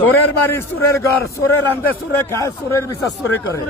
চোরের বাড়ি চোরের ঘর, চোরের আনতে চোরে খায়, চোরের বিচার চোরে করে।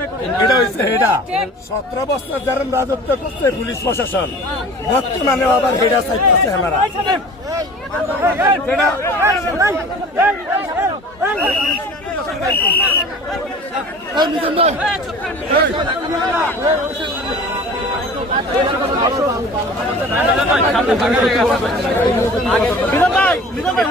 এটা হচ্ছে হেডা 17 বছর যারা রাজত্ব করছে পুলিশ প্রশাসন, বর্তমানে আবার হেডা চাইতেছে হেমারা।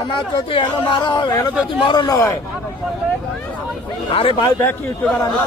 আমার যদি এলো মারা হয়, এলো যদি মরণ হয়, আরে ভাই ব্যাক ইউটিউবার আমি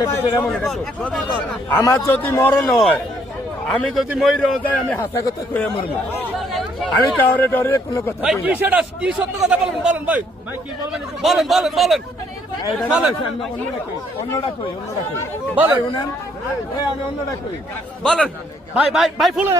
আমার যদি মরণ হয়, আমি যদি মরেও যাই, আমি হাসা কথা কয়ে মরবো। আমি কাউরে ডরে কোনো কথা ভাই কি সেটা কি সত্য কথা বলেন বলেন ভাই কি বলবেন বলেন বলেন বলেন অন্যটা কই বলেন শুনেন, আমি অন্যটা কই বলেন ভাই ভাই ভাই ফুলের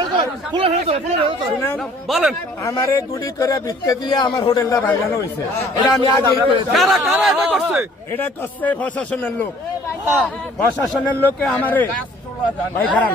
শুনেন, বলেন আমারে গুড়ি করে ভিত্তে দিয়ে আমার হোটেলটা ভাঙানো হয়েছে। এটা আমি আগেই করেছি। কারা কারা এটা করছে? এটা করছে প্রশাসনের লোক। প্রশাসনের লোকে আমারে ভাই খারাপ,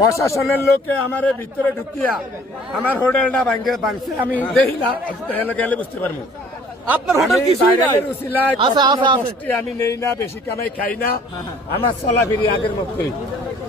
প্রশাসনের লোকে আমারে ভিতরে ঢুকিয়া আমার হোটেলটা ভাঙছে। আমি দেখি না, গেলে বুঝতে পারবো। আপনার হোটেল কিছুই নাই। আমি নেই না, বেশি কামাই খাই না, আমার চলাফিরি আগের মতোই।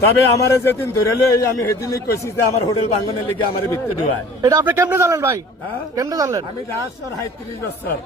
তবে আমার যেদিন ধরে আমি সেদিনই কইছি যে আমার হোটেল ভাঙনের লিগে আমার ভিত্তি ঢুকায়। এটা আপনি কেমনে জানলেন ভাই? হ্যাঁ? কেমনে জানলেন? আমি 37 বছর।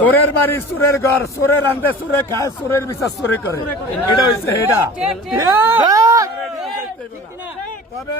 চোরের বাড়ি চোরের ঘর, চোরের আনতে চোরে খায়, চোরের বিচার চোরে করে। এটা হচ্ছে হেডা। তবে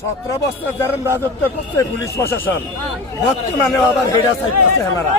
17 বছর যারা রাজত্ব করছে পুলিশ প্রশাসন, বর্তমানে আবার হেডা চাইতেছে হেমারা।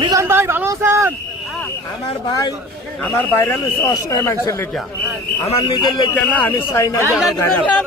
মিজান ভাই ভালো আছেন? আমার ভাইরাল হচ্ছে অসহায় মানুষের লেখা, আমার নিজের লেখা না। আমি চাই না যে আমার ভাইরাল।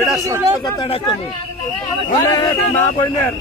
এটা সত্য কথাটা কমু। অনেক মা বোনের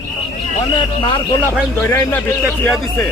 অনেক মার খোলা ফাইন ধরে না ভিতরে ফিয়া দিছে,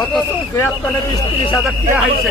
অথচ 30-30 হাজার টাকা হাইছে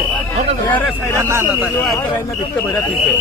ভিতরে বইরা দিছে।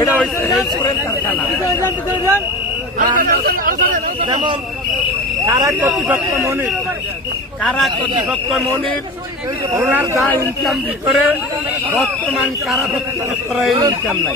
এটা হচ্ছে কারখানা। যেমন কারা কর্তৃপক্ষ মনির ওনার যা ইনকাম ভিতরে, বর্তমান কারা কর্তৃপক্ষরা এই ইনকাম নাই।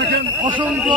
দেখেন অসংখ্য